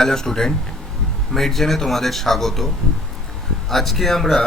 Hello student, মেডজেনে তোমাদের স্বাগত। আজকে আমরা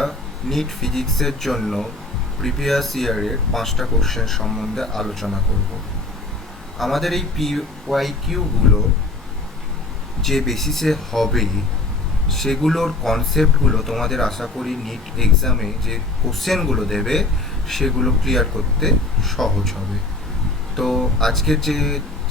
নিট ফিজিক্সের জন্য প্রিভিয়াস ইয়ারের 5টা কোশ্চেন সম্বন্ধে আলোচনা করব। আমাদের এই PYQগুলো যে বেসিসে হবে সেগুলোর কনসেপ্টগুলো তোমাদের আশা করি নিট এক্সামে যে কোশ্চেনগুলো দেবে সেগুলো ক্লিয়ার করতে সহজ হবে। তো আজকের যে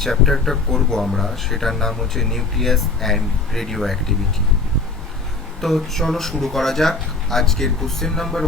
চ্যাপ্টারটা করব আমরা, সেটার নাম হচ্ছে নিউক্লিয়াস অ্যান্ড রেডিও অ্যাক্টিভিটি। তো চলো শুরু করা যাক। আজকের কোশ্চেন নাম্বার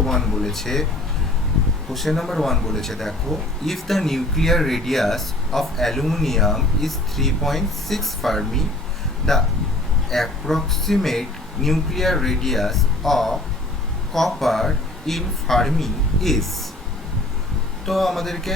ওয়ান বলেছে দেখো, if the nuclear radius of aluminium is 3.6 Fermi, the approximate nuclear radius of copper in Fermi is. তো আমাদেরকে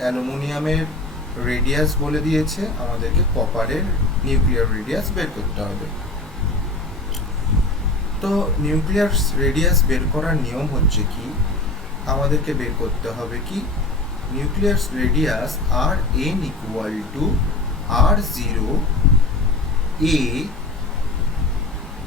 অ্যালুমিনিয়ামের রেডিয়াস বলে দিয়েছে, আমাদেরকে কপারের নিউক্লিয়ার রেডিয়াস বের করতে হবে। তো নিউক্লিয়ার রেডিয়াস বের করার নিয়ম হচ্ছে কি, আমাদেরকে বের করতে হবে কি নিউক্লিয়ার রেডিয়াস আর এন equal to R0 a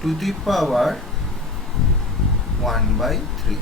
to the power 1/3।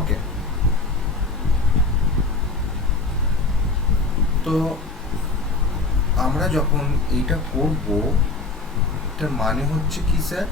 Okay, তো আমরা যখন এইটা করব, এটার মানে হচ্ছে কি স্যার,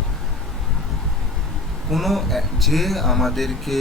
কোনো যে আমাদেরকে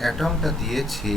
অ্যাটমটা দিয়েছে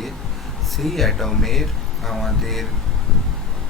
সেই অ্যাটমের আমাদের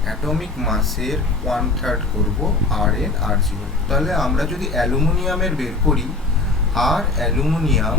অ্যাটমিক মাসের 1/3 করব Rn R0। তাহলে আমরা যদি অ্যালুমিনিয়ামের বের করি, আর অ্যালুমিনিয়াম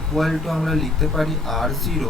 ইকুয়াল টু আমরা লিখতে পারি R0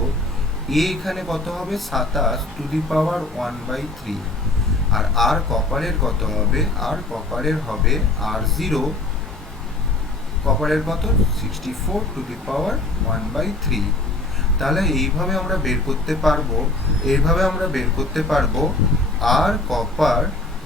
এ, এখানে কত হবে 27 টু দি পাওয়ার 1/3। আর কপারের কত হবে, আর কপারের হবে R0 কপারের কত 64 টু দি পাওয়ার 1/3। তাহলে এইভাবে আমরা বের করতে পারবো R copper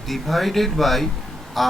divided by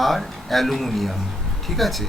R aluminium. ঠিক আছে,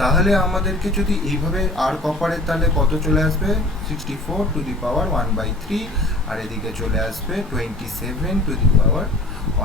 তাহলে আমাদেরকে যদি এইভাবে আর কপারের তাহলে কত চলে আসবে 64 টু দি পাওয়ার 1/3, আর এদিকে চলে আসবে 27 two the power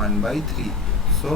1/3। So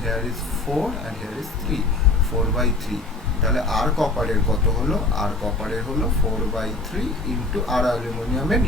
here is 4 and here is 3, 4/3। তাহলে আর কপারের কত হলো, আর কপারের হলো 4/3 ইন্টু আর অ্যালুমিনিয়ামের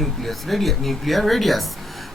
নিউক্লিয়ার রেডিয়াস।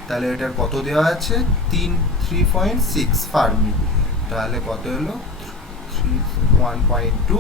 তাহলে এটার কত দেওয়া আছে 3.6 ফার্মি। তাহলে কত হলো 1.2,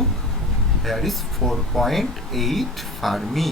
দ্যাট ইজ 4.8 ফার্মি।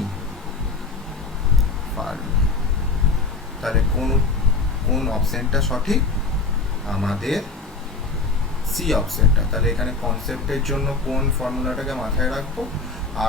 তাহলে কোন অপশনটা সঠিক, আমাদের সি অপশনটা। তাহলে এখানে কনসেপ্টের জন্য কোন ফর্মুলাটাকে মাথায় রাখবো,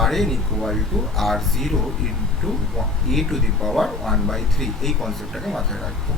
Rn equal to R0 into a to the power 1/3, এই কনসেপ্টটাকে মাথায় রাখবো।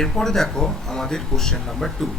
এরপরে দেখো আমাদের question number 2,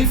if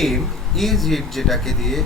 M A Z যেটাকে দিয়ে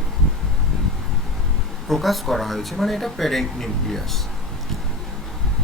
প্রকাশ করা হয়েছে, মানে এটা প্যারেন্ট নিউক্লিয়াস,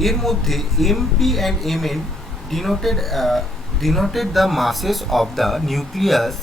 এর মধ্যে MP and MN denoted the masses of the nucleus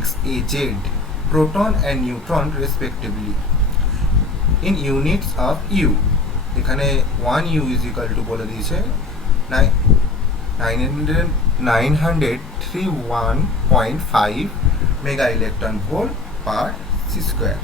XAZ, proton and neutron respectively, in units of U। এখানে 1U is equal to বলে দিয়েছে 931.5 mega electron volt per C square,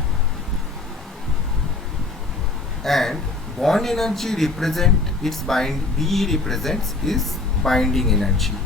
and bond energy represents its binding energy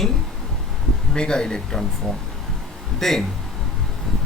in mega electron form। then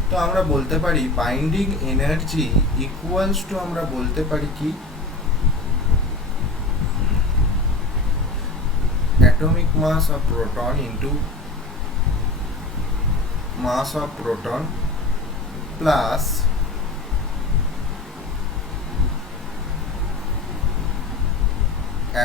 তো আমরা বলতে পারি binding energy equals two, আমরা বলতে পারি কি atomic mass of proton into mass of proton plus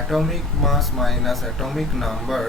atomic mass minus atomic number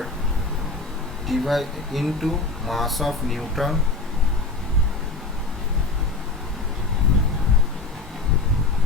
divide into mass of neutron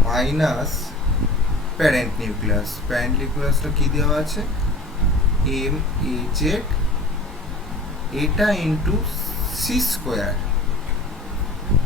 minus parent nucleus। parent nucleus টা কি দেওয়া আছে MAZ, এটা ইন্টু সি স্কোয়ার।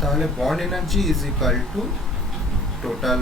তাহলে bond energy is equal to total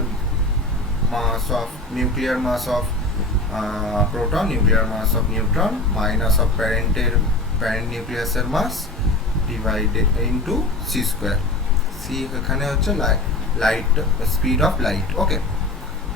mass of nuclear mass of proton, nuclear mass of neutron minus of parent নিউক্লিয়াসের mass divided into C square. C এখানে হচ্ছে light speed of light. Okay,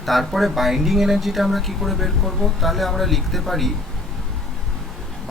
তারপরে binding এনার্জিটা আমরা কি করে বের করব? তাহলে আমরা লিখতে পারি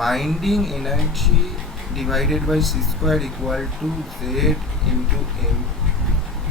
binding energy divided by c square equal to z into mp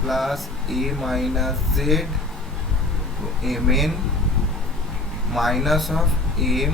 plus a minus z to mn minus of m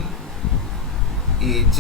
az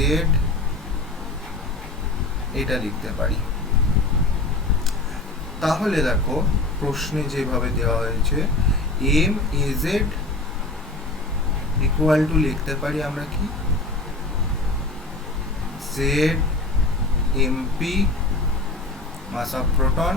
এটা লিখতে পারি। তাহলে দেখো প্রশ্নে যেভাবে দেওয়া হয়েছে m az ইকুয়াল টু লিখতে পারি আমরা কি z mp mass of proton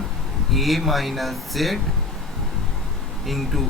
a minus z into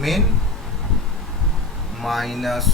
mn minus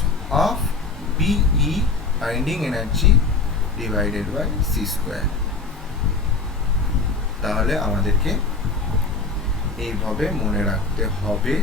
of be binding energy divided by c square। তাহলে আমাদেরকে এইভাবে মনে রাখতে হবে।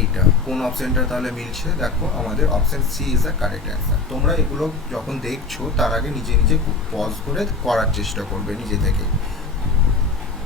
এইটা কোন অপশনটা তাহলে মিলছে? দেখো আমাদের option C is the correct answer. তোমরা এগুলো যখন দেখছো তার আগে নিজে নিজে পজ করে করার চেষ্টা করবে নিজে থেকে।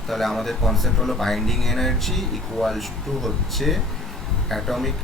তাহলে আমাদের কনসেপ্ট হলো বাইন্ডিং এনার্জি ইকুয়ালস টু হচ্ছে atomic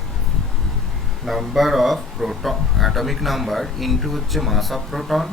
number of proton, atomic number into হচ্ছে mass of proton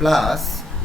plus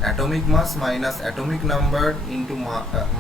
atomic mass minus atomic number into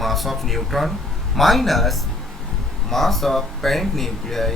mass of neutron minus mass of parent nuclei.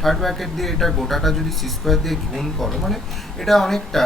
Third bracket দিয়ে এটা গোটাটা যদি C square দিয়ে গুণ করো, মানে এটা অনেকটা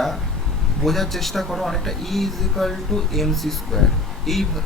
বোঝার চেষ্টা করো, অনেকটা E is equal to M C square.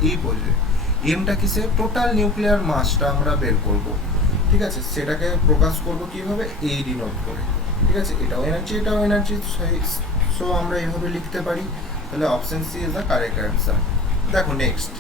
এই বোঝে এমটা কিসে? টোটাল নিউক্লিয়ার মাসটা আমরা বের করব, ঠিক আছে? সেটাকে প্রকাশ করব কিভাবে? এই ডিনোট করে, ঠিক আছে? এটাও এনার্জি, এটাও এনার্জি, সো আমরা এইভাবে লিখতে পারি। তাহলে option C is the correct answer. দেখো নেক্সট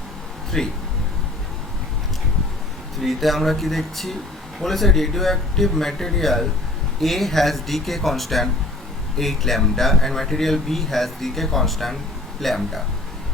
3তে আমরা কি দেখছি? বলেছে radioactive material A has decay constant 8 lambda and material B has decay constant lambda.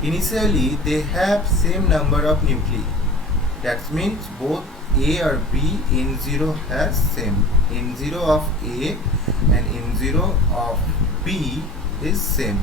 Initially they have same number of nuclei. That means both A or B N0 has same. N0 of A and N0 of B is same.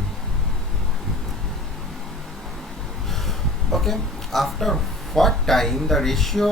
Okay, after what time the ratio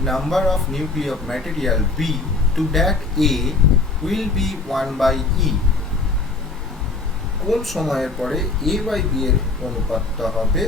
number of nuclei of material B to that A will be 1 by E? কোন সময়ের পরে A by B এর অনুপাতটা হবে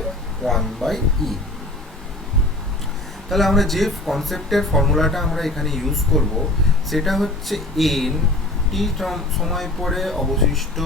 1 by E? তাহলে আমরা যে কনসেপ্টের ফর্মুলাটা আমরা এখানে ইউজ করব সেটা হচ্ছে n t সময় পরে অবশিষ্ট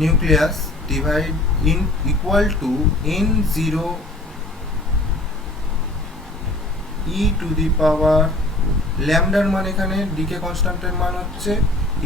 nucleus divide in equal to n0 e to the power ল্যামডার মান, এখানে ডিকে কনস্ট্যান্টের মান হচ্ছে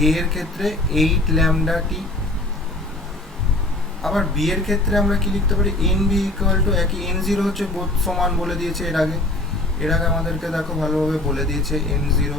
a এর ক্ষেত্রে 8 ল্যামডা টি। আবার b এর ক্ষেত্রে আমরা কি লিখতে পারি? nb ইকুয়াল টু একই, n0 হচ্ছে বোথ সমান বলে দিয়েছে এর আগে আমাদেরকে দেখো ভালোভাবে বলে দিয়েছে n0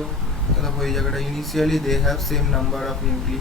দেখো এই জায়গাটা initially they have same number of nuclei,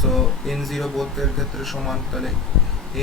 so n0 both এর ক্ষেত্রে সমান। তাহলে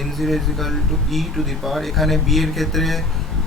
n0 is equal to e to the power, এখানে b এর ক্ষেত্রে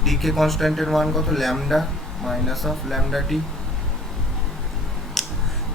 ডিকে কনস্ট্যান্টের মান কত? Lambda minus of lambda T.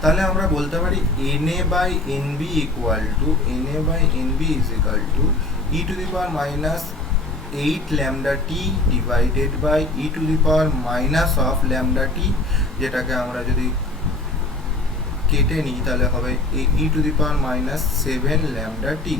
তাহলে আমরা বলতে পারি na by nb equal to is equal to e to the power minus 8 lambda T divided by e to the power minus of lambda T, যেটাকে আমরা যদি কেটে নিই তাহলে হবে e to the power minus 7 lambda T.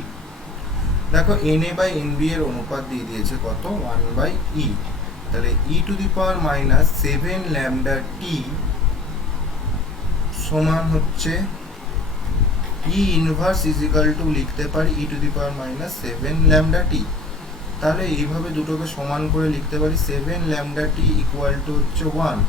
দেখো na by nb এর অনুপাত দিয়ে দিয়েছে কত? 1 বাই e। তাহলে e to the power minus 7 lambda T সমান হচ্ছে e inverse is equal to লিখতে পারি e to the power minus 7 lambda T. তাহলে এইভাবে দুটোকে সমান করে লিখতে পারি 7 ল্যামডা টি ইকুয়াল টু হচ্ছে 1।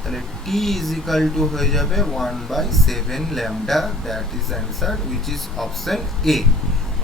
তাহলে t ইজ ইকুয়াল টু হয়ে যাবে 1 by 7 lambda. That is answer which is option A.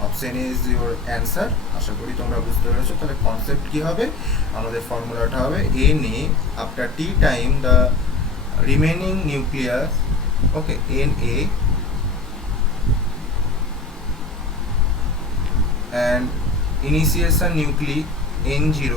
Option A is your answer. আশা করি তোমরা বুঝতে পেরেছো। তাহলে কনসেপ্ট কি হবে? আমাদের ফর্মুলাটা হবে Na after t time the remaining nucleus, okay, Na and initiation nuclei N0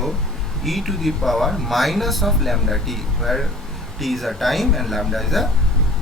e to the power minus of lambda t, where t is a time and lambda is a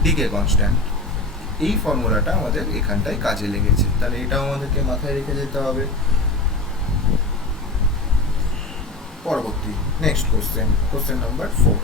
decay constant. এই ফর্মুলাটা আমাদের এখানটায় কাজে লেগেছে, তাহলে এটাও আমাদেরকে মাথায় রেখে যেতে হবে। পরবর্তী নেক্সট কোশ্চেন নাম্বার 4।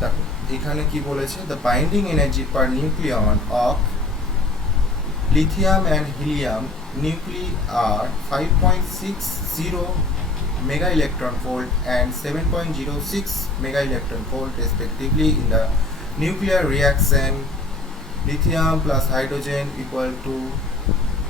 দেখো এখানে কি বলেছে, the binding energy per nucleon of lithium and helium nuclei are 5.60 mega electron volt and 7.06 mega electron volt respectively in the nuclear reaction lithium plus hydrogen equal to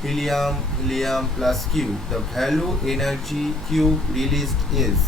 helium plus Q. The value energy Q released is,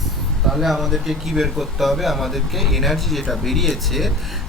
তাহলে আমাদেরকে কি বের করতে হবে, আমাদেরকে energy যেটা বেরিয়েছে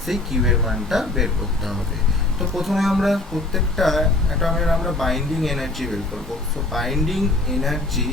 সেই কিউ এর মানটা বের করতে হবে। তো প্রথমে আমরা প্রত্যেকটা অ্যাটমের আমরা বাইন্ডিং এনার্জি বের করব। So binding energy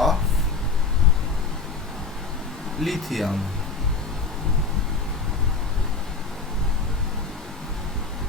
of lithium,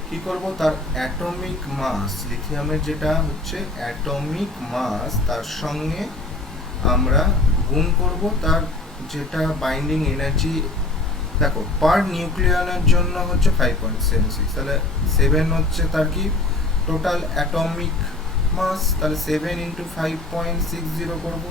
কি করব, তার অ্যাটমিক মাস, লিথিয়ামের যেটা হচ্ছে অ্যাটমিক মাস, তার সঙ্গে আমরা গুণ করব তার যেটা বাইন্ডিং এনার্জি। দেখো পার নিউক্লিয়নের জন্য হচ্ছে 5.76, তাহলে 7 হচ্ছে তার কি টোটাল অ্যাটমিক মাস, তাহলে 7 ইন্টু 5.60 করবো,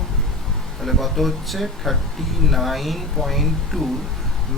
তাহলে কত হচ্ছে 39.2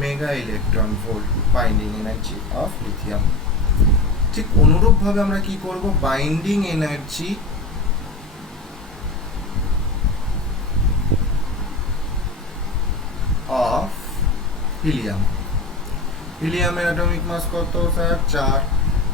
mega electron volt binding energy of lithium. ঠিক অনুরূপভাবে আমরা কি করব, বাইন্ডিং এনার্জি অফ হিলিয়াম, হিলিয়ামের অ্যাটমিক মাস কত স্যার 4,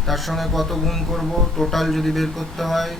তার সঙ্গে কত গুণ করব, টোটাল যদি বের করতে হয়,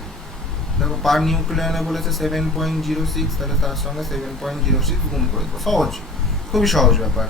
দেখো পার নিউক্লিয়নে বলেছে 7.06, তাহলে তার সঙ্গে 7.06 গুণ করে দেবো, সহজ, খুবই সহজ ব্যাপার।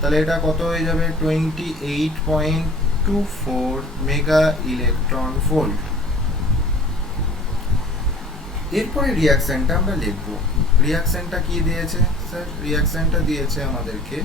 তাহলে এটা কত হয়ে যাবে 28.24 মেগা ইলেকট্রন ভোল্ট। এরপরে রিয়াকশনটা আমরা লিখব। রিয়াকশনটা কি দিয়েছে স্যার, রিয়াকশনটা দিয়েছে আমাদেরকে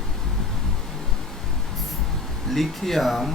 লিথিয়াম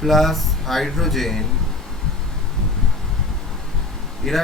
প্লাস হাইড্রোজেন, এরা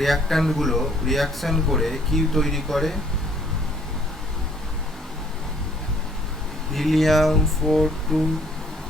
রিয়াকট্যান্টগুলো রিয়াকশন করে কি তৈরি করে, হিলিয়াম 4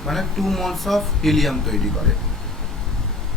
মানে 2 মোলস অফ হিলিয়াম তৈরি করে।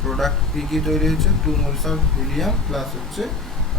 প্রোডাক্ট কি তৈরি হচ্ছে 2 মোলস অফ হিলিয়াম প্লাস হচ্ছে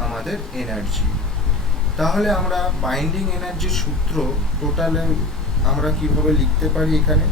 আমাদের এনার্জি। তাহলে আমরা বাইন্ডিং এনার্জির সূত্র টোটালে আমরা কিভাবে লিখতে পারি, এখানে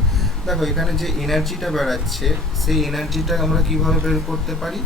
দেখো এখানে যে এনার্জিটা বেরাচ্ছে সেই এনার্জিটা আমরা কিভাবে বের করতে পারি,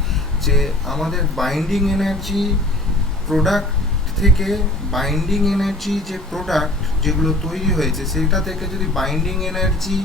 যে আমাদের বাইন্ডিং এনার্জি প্রোডাক্ট থেকে, বাইন্ডিং এনার্জি যে প্রোডাক্ট যেগুলো তৈরি হয়েছে সেটা থেকে যদি বাইন্ডিং এনার্জি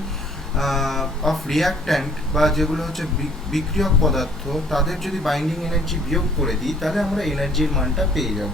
অফ রিয়াক্ট্যান্ট বা যেগুলো হচ্ছে বিক্রিয়ক পদার্থ তাদের যদি বাইন্ডিং এনার্জি বিয়োগ করে দিই, তাহলে আমরা এনার্জির মানটা পেয়ে যাব।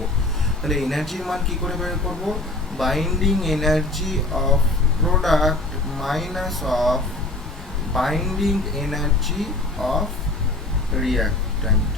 তাহলে এনার্জির মান কি করে বের করব, binding energy of product minus of binding energy of reactant,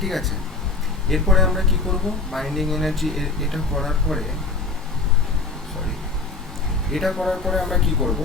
ঠিক আছে। এরপরে আমরা কি করব, বাইন্ডিং এনার্জি এটা করার পরে আমরা কি করব,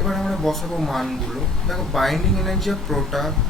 এবার আমরা বসাবো মানগুলো। দেখো বাইন্ডিং এনার্জি অফ প্রোডাক্ট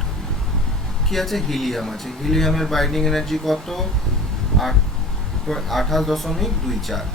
কি আছে, হিলিয়াম আছে, হিলিয়ামের বাইন্ডিং এনার্জি কত 28.24,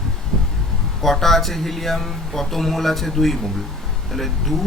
কটা আছে হিলিয়াম, কত মোল আছে 2 মোল, তাহলে 2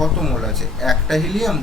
কত মোল আছে, একটা হিলিয়াম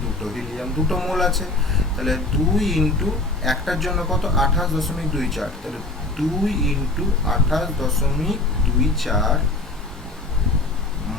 2 মোল আছে, তাহলে 2 ইন্টু একটার জন্য কত 28.24, তাহলে 2 ইন্টু 28.24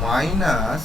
মাইনাস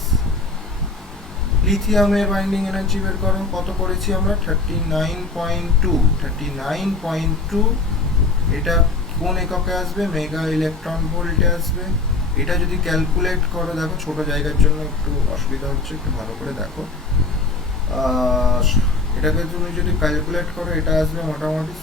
লিথিয়ামের বাইন্ডিং এনার্জি বের করো, কত করেছি আমরা 39.2, এটা কোন এককে আসবে, মেগা ইলেকট্রন ভোল্টে আসবে। এটা যদি ক্যালকুলেট করো, দেখো ছোট জায়গার জন্য একটু অসুবিধা হচ্ছে, একটু ভালো করে দেখো, এটাকে তুমি যদি ক্যালকুলেট করো এটা আসবে মোটামুটি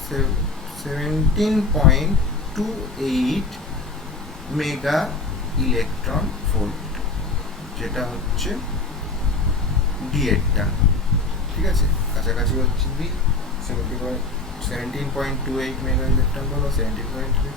17.28 মেগা ইলেকট্রন ভোল্ট, যেটা হচ্ছে ডি8টা, ঠিক আছে, কাছাকাছি হচ্ছে বি 17.28 মেগা ইলেকট্রন ভোল্ট, 17.3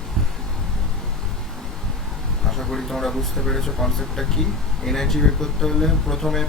আশা করি তোমরা বুঝতে পেরেছো কনসেপ্টটা কি। এনার্জি বের করতে হলে প্রথমে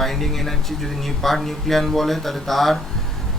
বাইন্ডিং এনার্জি, যদি পার নিউক্লিয়ান বলে তাহলে তার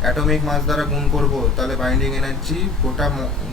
অ্যাটমিক মাস দ্বারা গুণ করব, তাহলে বাইন্ডিং এনার্জি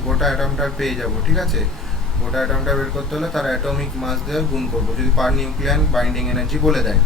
গোটা অ্যাটমটার পেয়ে যাব, ঠিক আছে। গোটা অ্যাটমটা বের করতে হলে তার অ্যাটমিক মাস দিয়ে গুণ করব, যদি পার নিউক্লিয়ান বাইন্ডিং এনার্জি বলে দেয়।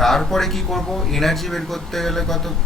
তারপরে কি করব, এনার্জি বের করতে গেলে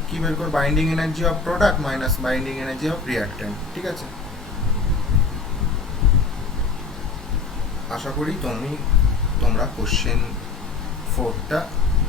কি বের করব, binding energy of product minus binding energy of reactant, ঠিক আছে। আশা করি তোমরা কোশ্চেন 4টা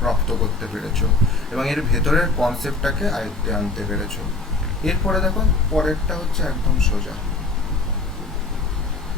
রপ্ত করতে পেরেছো এবং এর ভেতরের কনসেপ্টটাকে আয়ত্তে আনতে পেরেছো। এরপরে দেখো পরেরটা হচ্ছে একদম সোজা।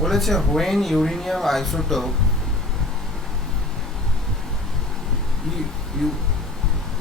বলেছে when uranium isotope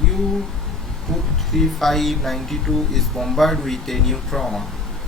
U-23592 is bombarded with a neutron,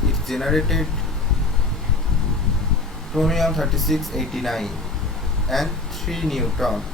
it generated thorium-3689 and 3 neutrons,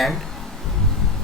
and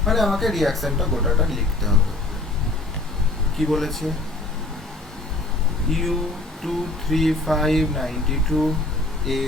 মানে আমাকে রিঅ্যাকশনটা গোটাটা লিখতে হবে। কি বলেছে, U-23592 এ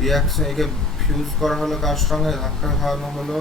রিঅ্যাকশন, একে ফিউজ করা হলো, কার সঙ্গে ধাক্কা খাওয়ানো হলো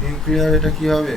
নিউক্লিয়ার, এটা কি হবে,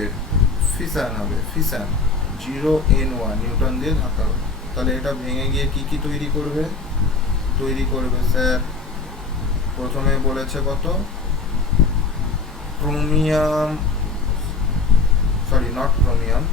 ফিশন হবে, ফিশন 0N1 নিউটন দিয়ে ধাক্কা হবে। তাহলে এটা ভেঙে গিয়ে কি তৈরি করবে স্যার, প্রথমে বলেছে কত,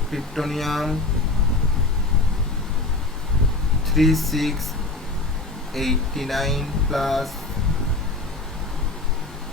ক্রিপ্টোনিয়াম 3689 প্লাস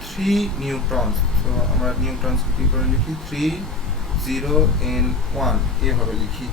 3 নিউট্রনস। তো আমরা নিউট্রনস কি করে লিখি, 30N1 এভাবে লিখি,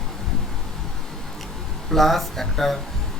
প্লাস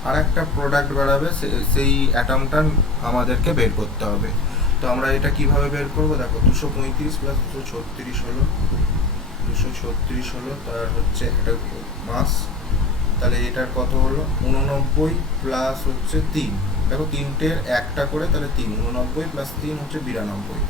আর একটা প্রোডাক্ট বেরাবে, সেই অ্যাটমটা আমাদেরকে বের করতে হবে। তো আমরা এটা কিভাবে বের করব, দেখো 235 প্লাস 236 হলো তার হচ্ছে এটা মাস, তাহলে এটার কত হলো 89 প্লাস হচ্ছে 3, দেখো তিনটের একটা করে, তাহলে 3, 89 প্লাস 3 হচ্ছে 92,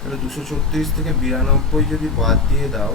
তাহলে 236 থেকে 92 যদি বাদ দিয়ে দাও,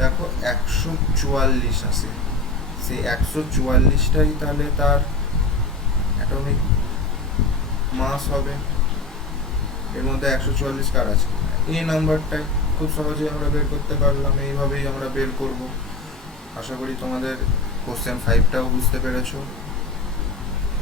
দেখো 144 আসে। সেই 144টাই তাহলে তার অ্যাটমিক মাস হবে। এর মধ্যে 144 কার আছে, এই নাম্বারটাই খুব সহজেই আমরা বের করতে পারলাম, এইভাবেই আমরা বের করব। আশা করি তোমাদের কোশ্চেন 5টাও বুঝতে পেরেছো।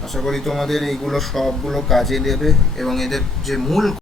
আশা করি তোমাদের এইগুলো সবগুলো কাজে দেবে এবং এদের যে মূল